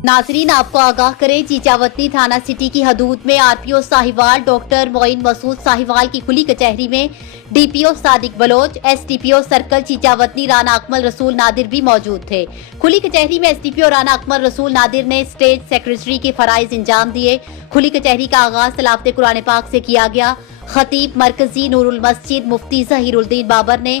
नाजरीन, आपको आगाह करें, चीचावतनी थाना सिटी की हदूद में आरपीओ साहिवाल डॉक्टर मोइन मसूद साहिवाल की खुली कचहरी में DPO Sadiq Baloch, SDPO circle Chichawatni Rana Akmal Rasool Nadir भी मौजूद थे। खुली कचहरी में एसडीपीओ राना अकमल रसूल नादिर ने स्टेट सेक्रेटरी के फराइज इंजाम दिए। खुली कचहरी का आगाज तिलावत कुरान पाक से किया गया। खतीब मरकजी नूरुल मस्जिद मुफ्ती ज़हीरुद्दीन बाबर ने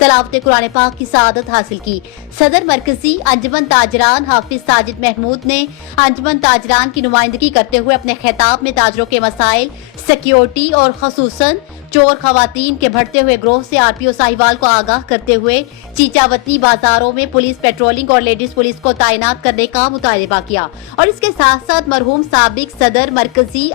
तलावत कुरान पाक की सआदत हासिल की। सदर मरकजी अंजुमन ताजरान हाफिज साजिद महमूद ने अंजुमन ताजरान की नुमाइंदगी करते हुए अपने खिताब में ताजरों के मसाइल, सिक्योरिटी और खसूसन चोर खवातीन के बढ़ते हुए ग्रोह से आरपीओ साहिवाल को आगाह करते हुए चीचावतनी बाजारों में पुलिस पेट्रोलिंग और लेडीज पुलिस को तैनात करने का मुतालबा किया। और इसके साथ साथ मरहूम साबिक सदर मरकजी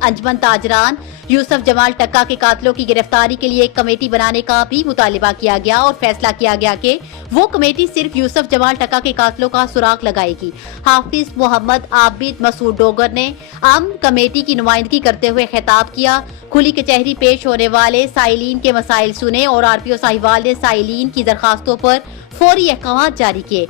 अंजुमन ताजरान यूसुफ जमाल टक्का के कातिलों की गिरफ्तारी के लिए एक कमेटी बनाने का भी मुतालबा किया गया और फैसला किया गया कि वो कमेटी सिर्फ यूसुफ जमाल टक्का के कातिलों का सुराग लगाएगी। हाफिज मोहम्मद आबिद मसूद डोगर ने अमन कमेटी की नुमाइंदगी करते हुए खिताब किया। खुली कचहरी पेश होने वाले साइलीन के मसाइल सुने और आरपीओ साहिवाल ने साइलीन की दरखास्तों पर फौरी अहकाम जारी किए।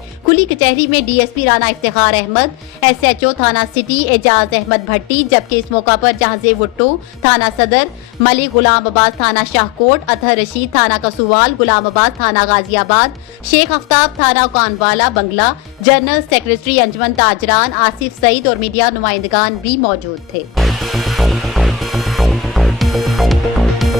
खुली कचहरी में डीएसपी राना इफ्तिखार अहमद, एसएचओ थाना सिटी एजाज अहमद भट्टी, जबकि इस मौका पर जहाजे भुट्टो थाना सदर, मलिक गुलाम आबाद थाना शाहकोट, अतहर रशीद थाना कसूवाल, गुलाम आबाद थाना गाजियाबाद, शेख आफ्ताब थाना कानवाला बंगला, जनरल सेक्रेटरी अंजुमन ताजरान आसिफ सईद और मीडिया नुमाइंदगान भी मौजूद थे।